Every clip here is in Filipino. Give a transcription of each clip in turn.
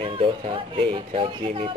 Mendoza update sa Jimmy 5.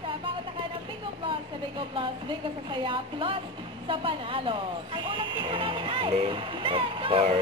Sa pakatakan ng Bingo Plus sa Bingo Plus, Bingo sa Saya Plus sa panalo. Ang unang team natin ay Lane at Car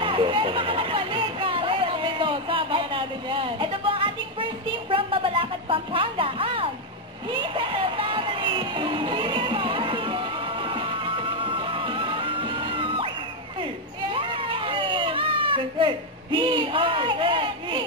Mendoza Meron naman. balik, Karen ang Mendoza. Abangan natin yan. Ito po ang ating first team from Mabalacat, Pampanga, ang Hitel Family! P-I-N-E!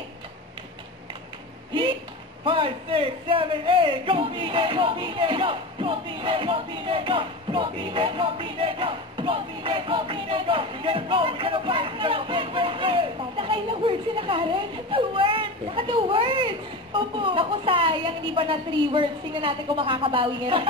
Heat! 5, 6, 7, 8! Go P-Net, go P-Net, go! Go P-Net, go P-Net, go! Go P-Net, go P-Net, go! Go P-Net, go P-Net, go! We gotta go, we gotta fight, we gotta win, win, win! Nakailang words sila, Karen? 2 words! Naka 2 words! Opo! Naku, sayang, hindi pa na 3 words. Tingnan natin kung makakabawi ngayon.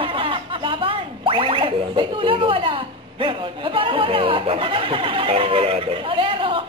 Laban! Kulang May daw tulong o tulong. wala? Meron! Ay, parang wala. Meron ba? Parang wala daw. Meron!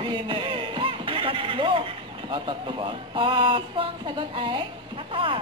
P-Net! Tatlo. Tatlo ba? Is po ang sagot ay Qatar.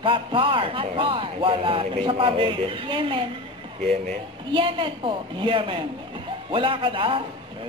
Qatar! Qatar. Wala. May Sa mga pabi. din. Yemen. Yemen. Yemen po. Yemen. Wala ka na?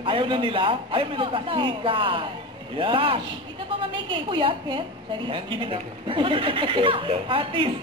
Ayaw na nila? Ayaw mo na Sika. Yeah. Dash. Ito po mamigay. Kuya, Ken. Sorry. And give it up. Good daw. Atis.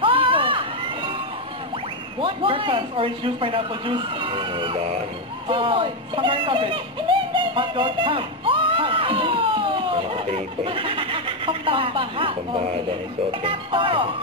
One Breakfast, point. orange juice, pineapple juice. Wala. Pagkain kapit. Hotdog, ham. Ham. Naka 3 points. Pambaha. Pambaha daw ni Sote. One point.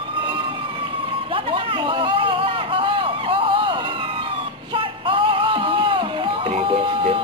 3 points din.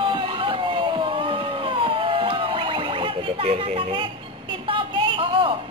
May pag-appear kini. Pinto, cake! What?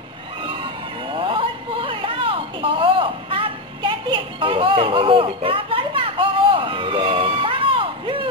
One point! Tao! Oo. At Ketis! Hirap din, no lollipop. Lollipop! Oo. Wala. Tao!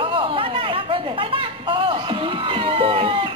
Oo. Tatay! Pwede. Palma! Oo. 3 points.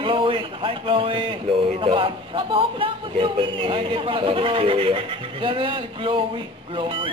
Chloe. Hi, Chloe. Chloe daw. Mabuhok lang po Jeffel ni Ay, hindi pala si Parang Chloe. Cuyo. Yan na yan, Chloe. Chloe.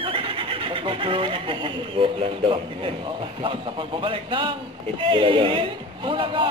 Nagko-Chloe ng buhok. Buhok lang daw. Sa pagbabalik ng It's Bulaga. Bulaga!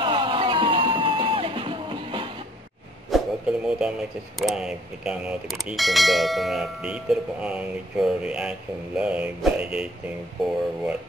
Huwag kalimutan mag-subscribe, click ang notification bell kung na-update po ang your reaction vlog by guessing for what